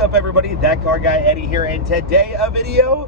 What's up, everybody? That car guy Eddie here, and today a video.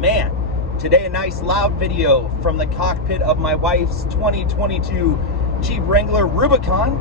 Man, today a nice loud video from the cockpit of my wife's 2022 Jeep Wrangler Rubicon.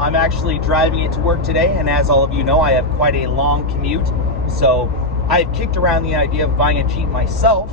I'm actually driving it to work today, and as all of you know, I have quite a long commute, so I've kicked around the idea of buying a Jeep myself.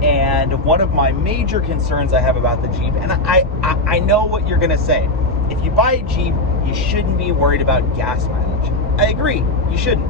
And one of my major concerns I have about the Jeep, and I know what you're gonna say. If you buy a Jeep, you shouldn't be worried about gas mileage. I agree, you shouldn't.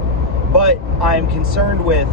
But I'm concerned with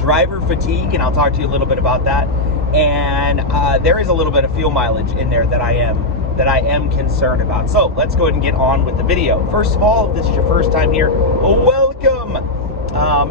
driver fatigue, and I'll talk to you a little bit about that. And there is a little bit of fuel mileage in there that I am concerned about. So let's go ahead and get on with the video. First of all, if this is your first time here, welcome.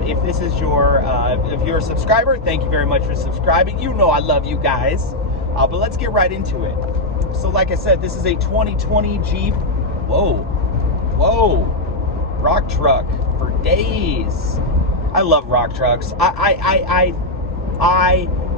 If this is your, if you're a subscriber, thank you very much for subscribing. You know I love you guys. But let's get right into it. So like I said, this is a 2020 Jeep. Whoa, rock truck for days. I love rock trucks. I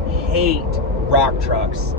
hate rock trucks.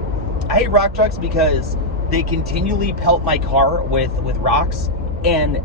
I hate rock trucks because they continually pelt my car with rocks, and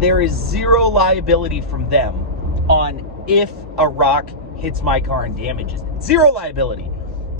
there is zero liability from them on if a rock hits my car and damages it. Zero liability.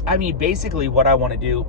I mean, basically what I want to do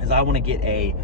is I want to get a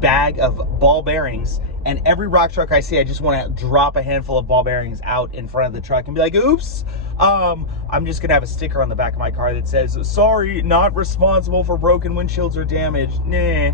bag of ball bearings, and every rock truck I see, I just want to drop a handful of ball bearings out in front of the truck and be like, oops. I'm just gonna have a sticker on the back of my car that says, sorry, not responsible for broken windshields or damage. Nah.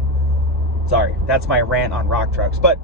Sorry, that's my rant on rock trucks. But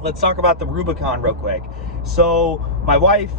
let's talk about the Rubicon real quick. So my wife,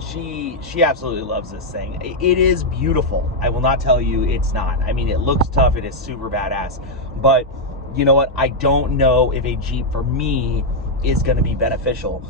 she absolutely loves this thing. It is beautiful. I will not tell you it's not. I mean, it looks tough. It is super badass. But you know what? I don't know if a Jeep for me is going to be beneficial.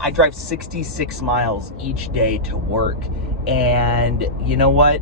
I drive 66 miles each day to work. And you know what?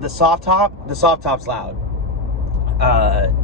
The soft top's loud.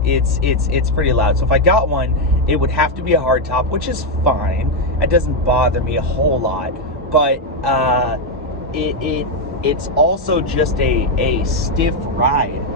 It's pretty loud. So if I got one, it would have to be a hard top, which is fine. It doesn't bother me a whole lot, but it's also just a stiff ride.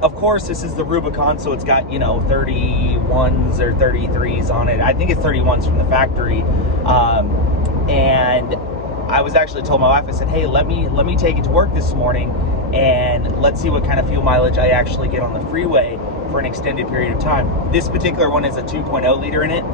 Of course, this is the Rubicon, so it's got, you know, 31s or 33s on it. I think it's 31s from the factory. And I was actually told my wife, I said, hey, let me take it to work this morning, and let's see what kind of fuel mileage I actually get on the freeway for an extended period of time. This particular one is a 2.0 liter in it.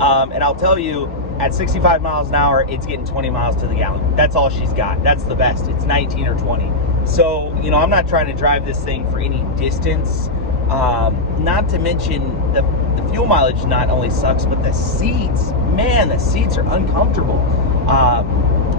And I'll tell you, at 65 miles an hour, it's getting 20 miles to the gallon. That's all she's got. That's the best. It's 19 or 20. So, you know, I'm not trying to drive this thing for any distance. Not to mention the fuel mileage not only sucks, but the seats, man, the seats are uncomfortable.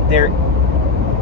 They're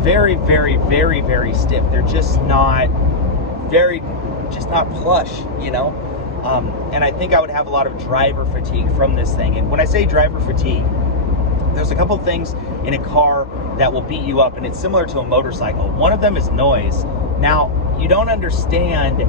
very, very, very, very stiff. They're just not plush, you know? And I think I would have a lot of driver fatigue from this thing. And when I say driver fatigue, there's a couple of things in a car that will beat you up, and it's similar to a motorcycle. One of them is noise. Now, you don't understand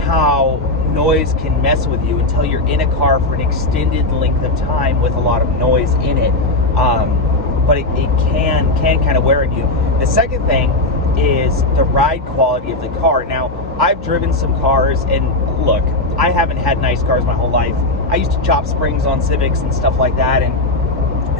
how noise can mess with you until you're in a car for an extended length of time with a lot of noise in it. But it can kind of wear at you. The second thing is the ride quality of the car. Now, I've driven some cars, and look, I haven't had nice cars my whole life. I used to chop springs on Civics and stuff like that, and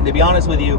to be honest with you,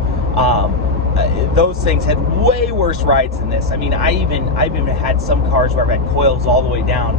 those things had way worse rides than this. I mean, I've even had some cars where I've had coils all the way down,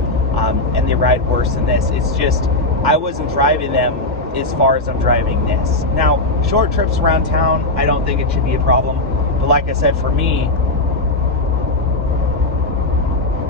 and they ride worse than this. It's just, I wasn't driving them as far as I'm driving this. Now, short trips around town, I don't think it should be a problem. But like I said, for me,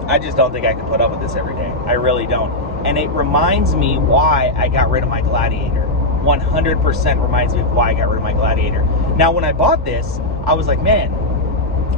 I just don't think I could put up with this every day. I really don't. And it reminds me why I got rid of my Gladiator. 100% reminds me of why I got rid of my Gladiator. Now, when I bought this, I was like, man,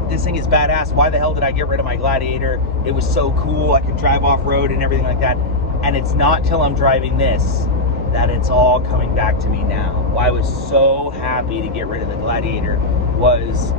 this thing is badass. Why the hell did I get rid of my Gladiator? It was so cool. I could drive off-road and everything like that. And it's not till I'm driving this that it's all coming back to me now. Why I was so happy to get rid of the Gladiator was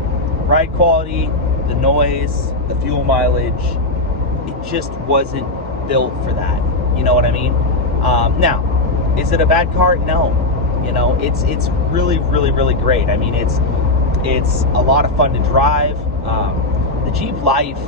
ride quality, the noise, the fuel mileage. It just wasn't built for that. You know what I mean? Now, is it a bad car? No. You know, it's really, really, really great. I mean, it's a lot of fun to drive. The Jeep life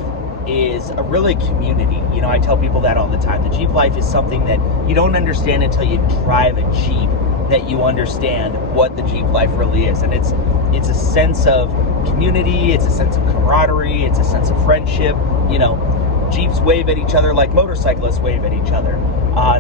is a really community. You know, I tell people that all the time. The Jeep life is something that you don't understand until you drive a Jeep, that you understand what the Jeep life really is. And it's a sense of community, it's a sense of camaraderie, it's a sense of friendship. You know, Jeeps wave at each other like motorcyclists wave at each other.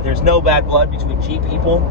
There's no bad blood between Jeep people.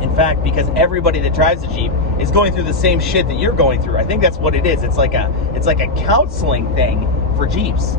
In fact, because everybody that drives a Jeep is going through the same shit that you're going through. I think that's what it is. It's like a counseling thing for Jeeps.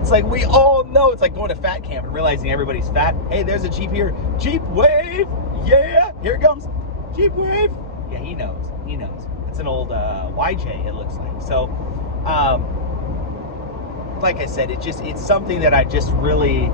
It's like we all know. It's like going to fat camp and realizing everybody's fat. Hey, there's a Jeep here. Jeep wave. Yeah, here it comes. Jeep wave. Yeah, he knows. He knows. It's an old YJ, it looks like. So, like I said, it's something that I just really,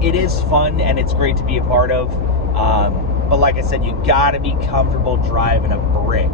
it is fun and it's great to be a part of. But like I said, you gotta be comfortable driving a brick.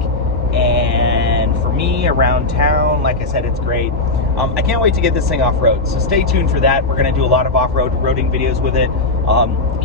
And for me, around town, like I said, it's great. I can't wait to get this thing off-road, so stay tuned for that. We're gonna do a lot of roading videos with it.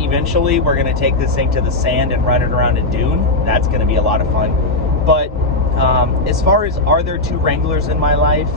Eventually, we're gonna take this thing to the sand and run it around a dune. That's gonna be a lot of fun. But as far as, are there two Wranglers in my life?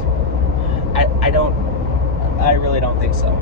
I really don't think so.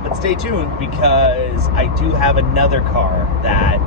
But stay tuned, because I do have another car that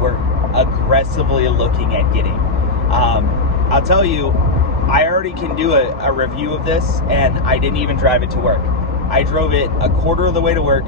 we're aggressively looking at getting. I'll tell you, I already can do a review of this, and I didn't even drive it to work. I drove it a quarter of the way to work,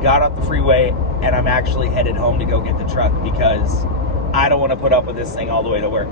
got off the freeway, and I'm actually headed home to go get the truck because I don't want to put up with this thing all the way to work.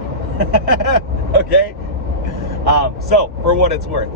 Okay? So, for what it's worth.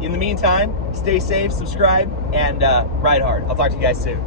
In the meantime, stay safe, subscribe, and ride hard. I'll talk to you guys soon.